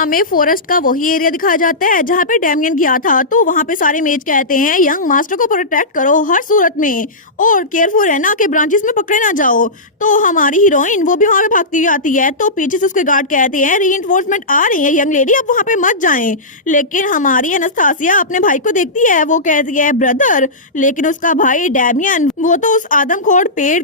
हमें फॉरेस्ट का वही एरिया दिखाया जाता है जहाँ पे डैमियन गया था। तो वहाँ पे सारे मेज कहते हैं यंग मास्टर को प्रोटेक्ट करो हर सूरत में और केयरफुल रहना कि ब्रांचेस में पकड़े ना जाओ। तो हमारी हीरोइन वो भी वहाँ पे भागती हुई आती है तो पीछे से उसके गार्ड कहते हैं रीइंफोर्समेंट आ रही है यंग लेडी, अब वहाँ पे मत जाएं। लेकिन हमारी एनास्तासिया अपने भाई को देखती है, वो कहती है ब्रदर, लेकिन उसका भाई डैमियन वो तो उस आदमखोर पेड़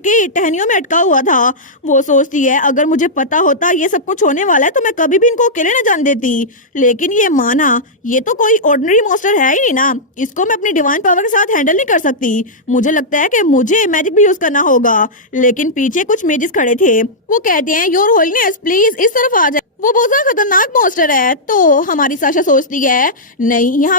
की टहनियों में अटका हुआ था। वो सोचती है अगर मुझे पता होता ये सब कुछ होने वाला है तो मैं कभी भी इनको अकेले न जान देती। लेकिन ये माना ये तो कोई ऑर्डिनरी मॉन्स्टर है ही नहीं ना, इसको मैं अपनी डिवाइन पावर के साथ हैंडल नहीं कर सकती। मुझे लगता है कि मुझे मैजिक भी यूज करना होगा। लेकिन पीछे कुछ मेजिस खड़े थे, वो कहते हैं योर होलीनेस प्लीज इस तरफ आ जाए, वो बहुत ज्यादा खतरनाक मॉन्स्टर है। तो हमारी साशा सोचती है नहीं यहाँ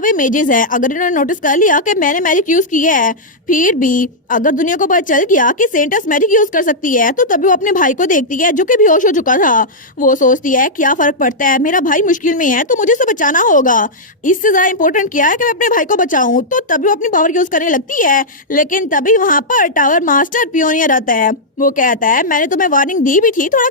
पे मेजेस है, अगर इन्होंने नोटिस कर लिया कि मैंने मैजिक यूज किया है, फिर भी अगर दुनिया को पता चल गया कि सेंटस मैजिक यूज कर सकती है तो तभी वो अपने भाई को देखती है जो कि बेहोश हो चुका था। वो सोचती है क्या फर्क पड़ता है, मेरा भाई मुश्किल में है तो मुझे उसे बचाना होगा। इससे ज्यादा इंपॉर्टेंट क्या है कि मैं अपने भाई को बचाऊं। तो तभी वो अपनी पावर यूज करने लगती है। लेकिन तभी वहां पर टावर मास्टर पियोनियर आता है। वो कहता है मैंने तुम्हें वार्निंग दी भी थी, थोड़ा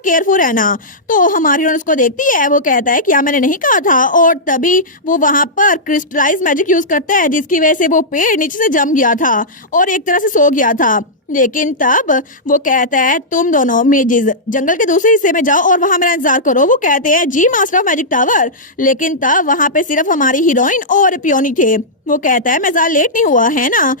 केयरफुल रहना। तो हमारी उसको देखती है, वो कहता है क्या मैंने नहीं कहा था। और तभी वो वहां पर क्रिस्टलाइज मैजिक यूज करता है जिसकी वजह से वो पेड़ नीचे से जम गया था और एक तरह से सो गया था। लेकिन तब वो कहता है तुम दोनों मेजिस जंगल के दूसरे हिस्से में जाओ और वहां मेरा इंतजार करो। वो कहते हैं जी मास्टर ऑफ मैजिक टावर। लेकिन तब वहां पे सिर्फ हमारी हीरोइन और पियोनी थे। वो कहता है मैं ज्यादा लेट नहीं हुआ है ना।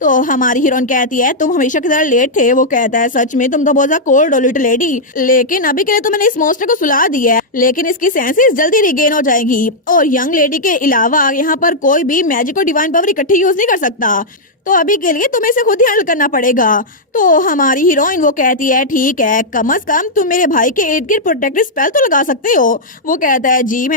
तो हमारी हीरोइन कहती है तुम हमेशा की तरह लेट थे। वो कहता है सच में तुम तो बहुत ज्यादा कोल्ड हो लिटिल लेडी, लेकिन अभी के लिए तो मैंने इस मॉन्स्टर को सुला दिया है, लेकिन इसकी सेंसेस जल्दी रिगेन हो जाएगी। और यंग लेडी के अलावा यहाँ पर कोई भी मैजिक और डिवाइन पावर इकट्ठी यूज नहीं कर सकता, तो अभी के लिए तुम्हें इसे खुद ही हैंडल करना पड़ेगा। तो हमारी हीरोइन वो कहती है ठीक है, कम से कम तुम मेरे भाई के इर्द गिर्द प्रोटेक्टिव स्पेल तो लगा सकते हो। वो कहता है जी मैं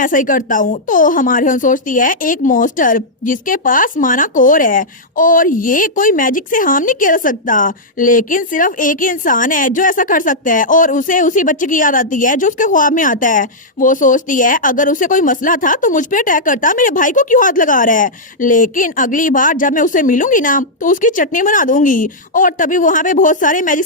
ऐसा ही करता हूँ। तो हमारी हीरोइन सोचती है एक मॉन्स्टर जिसके पास माना कोर है और ये कोई मैजिक से हार्म नहीं कर सकता, लेकिन सिर्फ एक ही इंसान है जो ऐसा कर सकता है और उसे उसी बच्चे की याद आती है जो उसके ख्वाब में आता है। वो सोचती है अगर उसे कोई मसला था तो मुझ पे अटैक करता, मेरे भाई को क्यों हाथ लगा रहा है। लेकिन अगली बार जब मैं उसे मिलूंगी ना तो उसकी चटनी बना दूंगी। और तभी वहाँ पे बहुत सारे मैजिक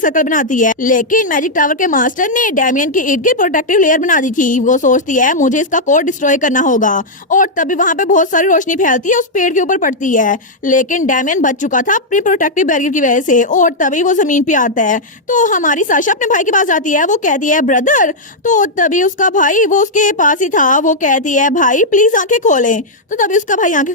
सर्कल बनाती है। लेकिन मैजिक टावर के मास्टर ने डैमियन के इर्द गिर्द प्रोटेक्टिव लेयर बना दी थी। वो सोचती है मुझे इसका कोर डिस्ट्रॉय करना होगा। और तभी वहाँ पे बहुत सारी रोशनी फैलती है, उस पेड़ के ऊपर पड़ती है। लेकिन डैमियन बच चुका था अपनी प्रोटेक्टिव बैरियर की वजह से। और तभी वो जमीन पे आता है। तो हमारी साशा अपने भाई के पास जाती है। वो कहती है ब्रदर। तो तभी उसका भाई वो उसके पास ही था। वो कहती है भाई प्लीज आंखें खोलें। तो तभी उसका भाई आंखें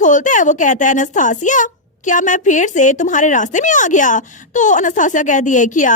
खोलता है। वो कहता है एनास्तासिया क्या मैं फिर से तुम्हारे रास्ते में आ गया। तो एनास्तासिया कहती है क्या।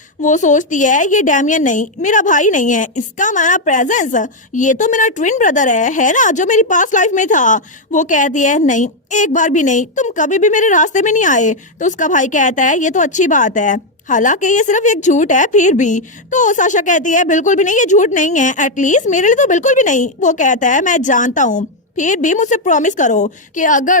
वो सोचती है ये डैमियन नहीं, मेरा भाई नहीं है, इसका माना प्रेजेंस, ये तो मेरा ट्विन ब्रदर है ना, जो मेरी पास्ट लाइफ में था। वो कहती है नहीं, एक बार भी नहीं, तुम कभी भी मेरे रास्ते में नहीं आए। तो उसका भाई कहता है ये तो अच्छी बात है, हालांकि ये सिर्फ एक झूठ है फिर भी। तो साशा कहती है बिल्कुल भी नहीं, ये झूठ नहीं है, एटलीस्ट मेरे लिए तो बिल्कुल भी नहीं। वो कहता है मैं जानता हूँ, फिर भी मुझसे प्रॉमिस करो कि अगर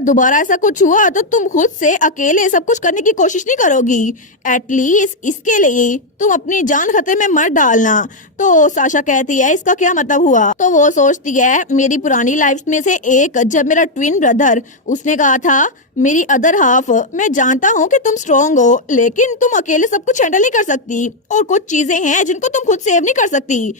दोबारा ऐसा कुछ हुआ तो तुम खुद से अकेले सब कुछ करने की कोशिश नहीं करोगी। एटलीस्ट इसके लिए तुम अपनी जान खतरे में मत डालना। तो साशा कहती है इसका क्या मतलब हुआ। तो वो सोचती है मेरी पुरानी लाइफ में से एक, जब मेरा ट्विन ब्रदर उसने कहा था मेरी अदर हाफ, मैं जानता हूँ कि तुम स्ट्रॉन्ग हो लेकिन तुम अकेले सब कुछ हैंडल नहीं कर सकती और कुछ चीजें हैं जिनको तुम खुद सेव नहीं कर सकती।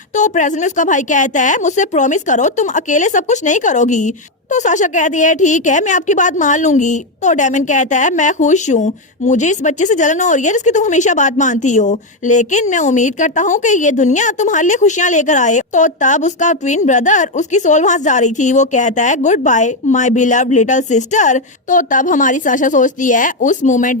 तो प्रेजेंट में उसका भाई कहता है मुझसे प्रॉमिस करो तुम अकेले सब कुछ नहीं करोगी। तो साशा कहती है ठीक है मैं आपकी बात मान लूंगी। तो डैमन कहता है मैं खुश हूँ, मुझे इस बच्चे से जलन हो रही है जिसकी तुम हमेशा बात मानती हो, लेकिन मैं उम्मीद करता हूँ कि ये दुनिया तुम्हारे लिए खुशियाँ लेकर आए। तो तब उसका ट्विन ब्रदर उसकी सोल वहां जा रही थी। वो कहता है गुड बाय माई बिलव्ड लिटिल सिस्टर। तो तब हमारी साशा सोचती है उस मोमेंट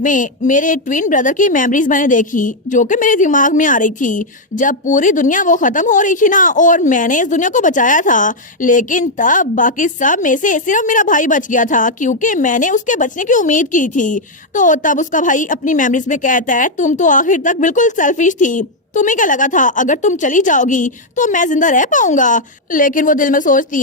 में मेरे ट्विन ब्रदर की मेमोरीज मैंने देखी जो कि मेरे दिमाग में आ रही थी जब पूरी दुनिया वो खत्म हो रही थी ना और मैंने इस दुनिया को बचाया था। लेकिन तब बाकी सब में से सिर्फ मेरा भाई बच गया था क्योंकि मैंने उसके बचने की उम्मीद की थी। तो तब उसका भाई अपनी मेमोरीज में कहता है तुम तो आखिर तक बिल्कुल सेल्फिश थी, तुम्हें क्या लगा था अगर तुम चली जाओगी तो मैं जिंदा रह पाऊंगा। लेकिन वो दिल में सोचती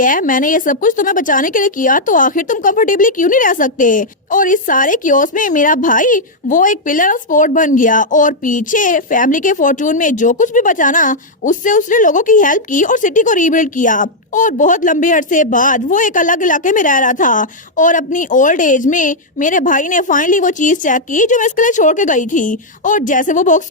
है मैंने ये सब कुछ तुम्हें बचाने के लिए किया तो आखिर तुम कंफर्टेबली क्यों नहीं रह सकते। और इस सारे क्योस में मेरा भाई वो एक पिलर ऑफ सपोर्ट बन गया और पीछे फैमिली के फॉर्चून में जो कुछ भी बचाना उससे उसने लोगों की हेल्प की और सिटी को रीबिल्ड किया। और बहुत लंबे अरसे बाद वो एक अलग इलाके में रह रहा था और अपनी ओल्ड एज में मेरे भाई ने फाइनली वो चीज चेक की जो मैं इसके लिए छोड़ के गई थी। और जैसे वो बॉक्स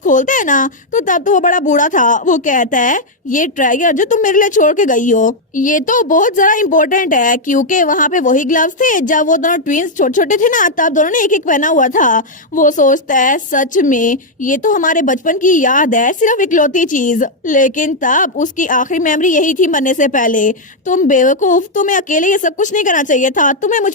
खोलता है ना तो तब तो वो बड़ा बूढ़ा था। वो कहता है ये ट्राइगर जो तुम मेरे लिए छोड़ के गई हो ये तो बहुत ज्यादा इम्पोर्टेंट है, क्योंकि वहाँ पे वही ग्लव्स थे जब वो दोनों ट्विंस छोटे छोटे थे ना, तब दोनों ने एक एक पहना हुआ था। वो सोचता है सच में ये तो हमारे बचपन की याद है, सिर्फ इकलौती चीज, लेकिन तब उसकी आखिरी मेमोरी यही थी मरने से पहले। तुम बेवकूफ, तुम्हें अकेले ये सब कुछ नहीं करना चाहिए था, तुम्हें मुझ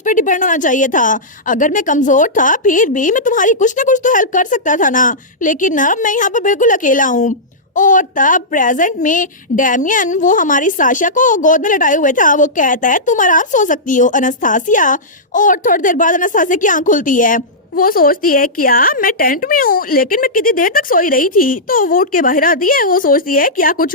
पर डिपेंड होना चाहिए था। अगर मैं कमजोर था फिर भी मैं तुम्हारी कुछ ना कुछ तो हेल्प कर सकता था ना, लेकिन अब मैं यहाँ पर बिल्कुल अकेला हूँ। और तब प्रेजेंट में डैमियन वो हमारी साशा को गोद में लटाए हुए था। वो कहता है तुम आराम सो सकती हो अनस्तासिया। और थोड़ी देर बाद अनस्तासिया की आंख खुलती है। वो सोचती है क्या मैं टेंट में हूँ, लेकिन मैं कितनी देर तक सोई रही थी। तो वो उठ के बाहर आती है। वो सोचती है क्या कुछ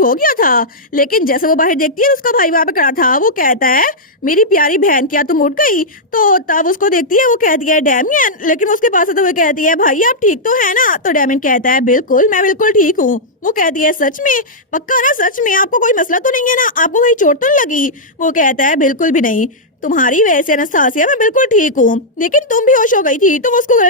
हो गया था, लेकिन जैसे वो बाहर देखती है उसका भाई वहां पे खड़ा था। वो कहता है मेरी प्यारी बहन क्या तुम उठ गई। तो तब उसको देखती है, वो कहती है डैमियन, लेकिन वो उसके पास आते हुए कहती है भाई आप ठीक तो है ना। तो डैमियन कहता है बिल्कुल, मैं बिल्कुल ठीक हूँ। वो कहती है सच में, पक्का ना, सच में आपको कोई मसला तो नहीं है ना, आपको कहीं चोट तो नहीं लगी। वो कहता है बिल्कुल भी नहीं, तुम्हारी वजह से अनस्तासिया मैं बिल्कुल ठीक हूँ, लेकिन तुम बेहोश हो गई थी। तो वो उसको गले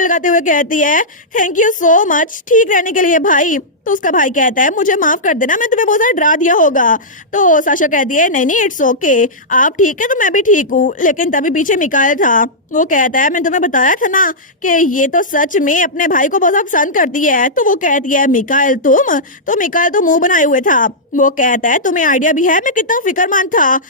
लगाते हुए कहती है थैंक यू सो मच ठीक रहने के लिए भाई। तो उसका भाई कहता है मुझे माफ कर देना, मैं तुम्हें बहुत ज्यादा डरा दिया होगा। तो साशा कहती है नहीं नहीं इट्स ओके, आप ठीक है तो मैं भी ठीक हूँ। लेकिन तभी पीछे मिकाएल था। वो कहता है मैंने तुम्हें बताया था ना कि ये तो सच में अपने भाई को बहुत ज्यादा पसंद करती है। तो वो कहती है मिकाएल तुम, तो मिकाएल तो मुंह बनाए हुए था। वो कहता है तुम्हें आइडिया भी है मैं कितना फिक्रमंद था।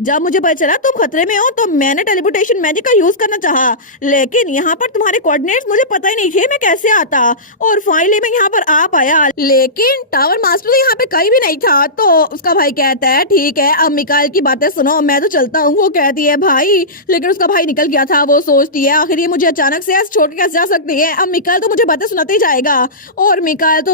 जब मुझे पता चला तुम खतरे में हो तो मैंने टेलीपोर्टेशन मैजिक का यूज करना चाहा, लेकिन यहाँ पर तुम्हारे कोऑर्डिनेट्स मुझे पता ही नहीं थे मैं कैसे आता, और फाइनली मैं यहाँ पर आ पाया। लेकिन टावर मास्टर तो यहाँ पे कहीं भी नहीं था। तो उसका भाई कहता है ठीक है अब मिकाएल की बातें सुनो, मैं तो चलता हूँ। वो कहती है भाई, लेकिन उसका भाई निकल गया था। वो सोचती है आखिर ये मुझे अचानक से छोड़ के कैसे जा सकती है। अब मिकाएल तो मुझे बातें सुनाते ही जाएगा, और मिकाएल तो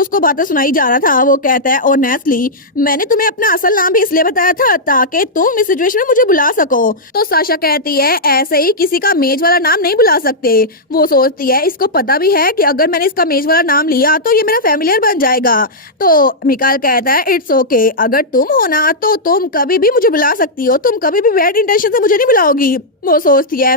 उसको बातें सुनाई जा रहा था। वो कहता है और नेस्ली, मैंने तुम्हें अपना असल नाम भी इसलिए बताया था ताकि तुम इस सिचुएशन में मुझे बुला सको। तो साशा कहती है ऐसे ही किसी का मेज वाला नाम नहीं बुला सकते। वो सोचती है इसको पता भी है कि अगर मैंने इसका मेज वाला नाम लिया तो ये मेरा फैमिलियर बन जाएगा। तो मिकाएल कहता है इट्स ओके, अगर तुम हो ना तो तुम कभी भी मुझे बुला सकती हो, तुम कभी भी बैड इंटेंशन से मुझे नहीं बुलाओगी। वो सोचती है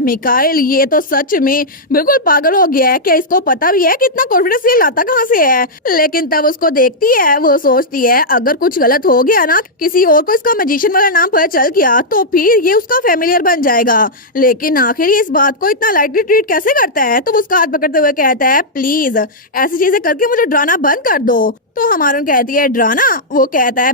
मिकाएल ये तो सच में बिल्कुल पागल हो गया है, क्या इसको पता भी है कि इतना कॉन्फिडेंस ये लाता कहाँ से है। लेकिन तब उसको देखती है, वो सोचती है अगर कुछ गलत हो गया ना, किसी और को इसका मैजिशियन वाला नाम पता चल गया तो फिर ये उसका फैमिलियर बन जाएगा। लेकिन आखिर ये इस बात को इतना लाइटली ट्रीट कैसे करता है। तो वो उसका हाथ पकड़ते हुए कहता है प्लीज ऐसी चीजें करके मुझे डराना बंद कर दो। तो हमारून कहती है डराना। वो कहता है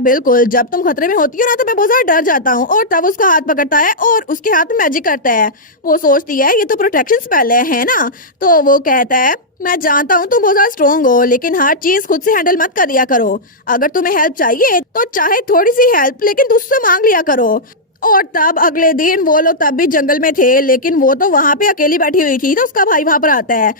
बिल्कुल, जब तुम खतरे में होती हो ना तो मैं बहुत ज्यादा डर जाता हूँ। और तब उसका हाथ पकड़ता है और उसके हाथ में मैजिक करता है। वो सोचती है ये तो प्रोटेक्शन स्पेल है ना। तो वो कहता है मैं जानता हूँ तुम बहुत ज्यादा स्ट्रॉन्ग हो, लेकिन हर चीज खुद से हैंडल मत कर लिया करो। अगर तुम्हें हेल्प चाहिए तो चाहे थोड़ी सी हेल्प, लेकिन तुझसे मांग लिया करो। और तब अगले दिन वो लोग तब भी जंगल में थे, लेकिन वो तो वहां पे अकेली बैठी हुई थी। तो उसका भाई वहां पर आता है।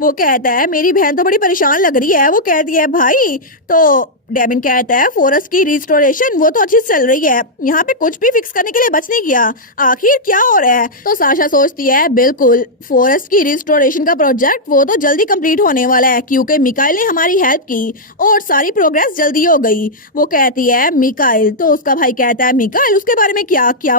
वो कहता है मेरी बहन तो बड़ी परेशान लग रही है। वो कहती है भाई, तो डेमिन कहता है फॉरेस्ट की रिस्टोरेशन वो तो अच्छी चल रही है, यहाँ पे कुछ भी फिक्स करने के लिए बच नहीं किया, आखिर क्या हो रहा है। तो साशा सोचती है बिल्कुल, फॉरेस्ट की रिस्टोरेशन का प्रोजेक्ट वो तो जल्दी कंप्लीट होने वाला है, क्योंकि मिकाइल ने हमारी हेल्प की और सारी प्रोग्रेस जल्दी हो गई। वो कहती है मिकाइल। तो उसका भाई कहता है मिकाइल उसके बारे में क्या, क्या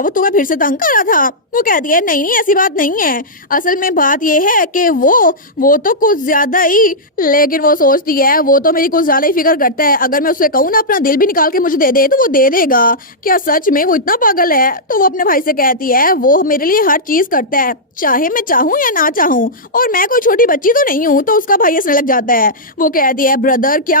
वो तुम्हें फिर से तंग कर रहा था। वो कहती है नहीं नहीं ऐसी बात नहीं है, असल में बात ये है कि वो तो कुछ ज्यादा ही, लेकिन वो सोचती है वो तो मेरी कुछ ज्यादा ही फिक्र करता है, अगर मैं उससे कहूँ ना अपना दिल भी निकाल के मुझे दे दे तो वो दे देगा। क्या सच में वो इतना पागल है। तो वो अपने भाई से कहती है वो मेरे लिए हर चीज करता है, चाहे मैं चाहूँ या ना चाहूँ, और मैं कोई छोटी बच्ची तो नहीं हूँ। तो उसका भाई हंसने लग जाता है। वो कहती है ब्रदर क्या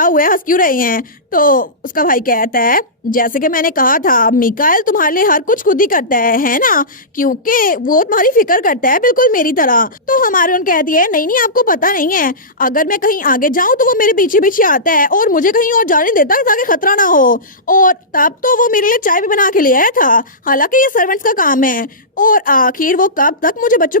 हुआ है, हंस क्यों रहे हैं। तो उसका भाई कहता है जैसे कि मैंने कहा था मिकाइल तुम्हारे लिए हर कुछ खुद ही करता है ना, क्योंकि वो तुम्हारी फिक्र करता है बिल्कुल मेरी तरह। तो हमारे उन कहती है नहीं नहीं आपको पता नहीं है, अगर मैं कहीं आगे जाऊं तो वो मेरे पीछे पीछे आता है और मुझे कहीं और जाने देता है ताकि खतरा ना हो। और तब तो वो मेरे लिए चाय भी बना के ले आया था, हालांकि ये सर्वेंट्स का काम है। और आखिर वो कब तक मुझे बच्चों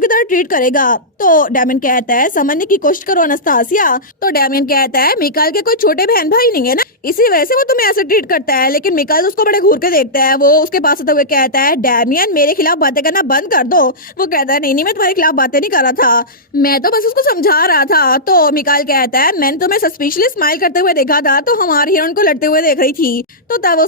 की तरह ट्रीट करेगा। तो डैमियन कहता है समझने की कोशिश करो अनस्तासिया। तो डैमियन कहता है मिकाइल के कोई छोटे बहन भाई नहीं है ना, इसी वजह से वो तुम्हें ऐसे ट्रीट करता है। लेकिन मिकाइल उसको बड़े घूर के देखता है। वो उसके पास आते हुए कहता है डैमियन मेरे खिलाफ बातें करना बंद कर दो। वो कहता है नहीं नहीं मैं तुम्हारे खिलाफ बातें नहीं कर रहा था, मैं तो बस उसको समझा रहा था। तो मिकाइल कहता है मैंने तुम्हें सस्पिशियसली स्माइल करते हुए देखा था, तो हमारी हीरोइन को लड़ते हुए देख रही थी। तो तब वो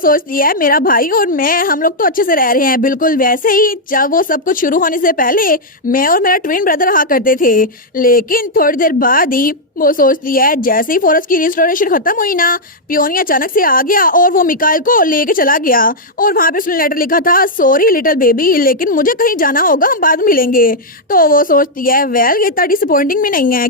सोचती है मेरा भाई और मैं हम लोग तो अच्छे से रह रहे हैं, बिल्कुल वैसे ही जब वो सब कुछ शुरू होने से पहले मैं और मेरा ट्विन ब्रदर रहा करते थे। लेकिन थोड़ी देर बाद ही वो सोचती है जैसे ही फॉरेस्ट की रिस्टोरेशन खत्म हुई ना, पियोनी अचानक से आ गया और वो मिकाइल को लेके चला गया। और वहां पे उसने लेटर लिखा था, सॉरी लिटिल बेबी, लेकिन मुझे कहीं जाना होगा, हम बाद में मिलेंगे। तो वो सोचती है वेल ये इतना डिसअपॉइंटिंग भी नहीं है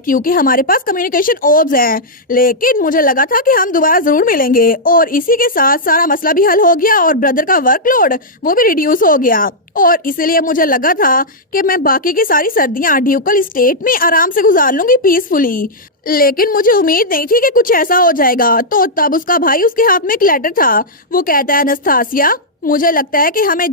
क्योंकि हमारे पास कम्युनिकेशन ऑब्स है, लेकिन मुझे लगा था कि हम दोबारा जरूर मिलेंगे। और इसी के साथ सारा मसला भी हल हो गया और ब्रदर का वर्कलोड वो भी रिड्यूस हो गया। और इसीलिए मुझे लगा था कि मैं बाकी की सारी सर्दियां ड्यूकल स्टेट में आराम से गुजार लूंगी पीसफुली, लेकिन मुझे उम्मीद नहीं थी कि कुछ ऐसा हो जाएगा। तो तब उसका भाई उसके हाथ में एक लेटर था। वो कहता है एनास्तासिया, मुझे लगता है कि हमें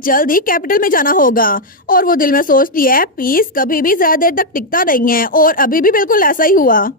जल्द ही कैपिटल में जाना होगा। और वो दिल में सोचती है पीस कभी भी ज्यादा देर तक टिकता नहीं है, और अभी भी बिल्कुल ऐसा ही हुआ।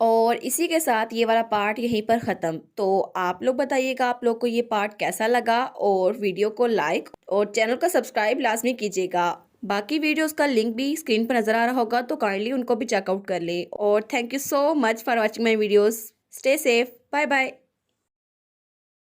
और इसी के साथ ये वाला पार्ट यहीं पर ख़त्म। तो आप लोग बताइएगा आप लोग को ये पार्ट कैसा लगा, और वीडियो को लाइक और चैनल को सब्सक्राइब लाजमी कीजिएगा। बाकी वीडियोस का लिंक भी स्क्रीन पर नज़र आ रहा होगा, तो काइंडली उनको भी चेकआउट कर लें। और thank you so much for watching my videos. Stay safe, bye bye.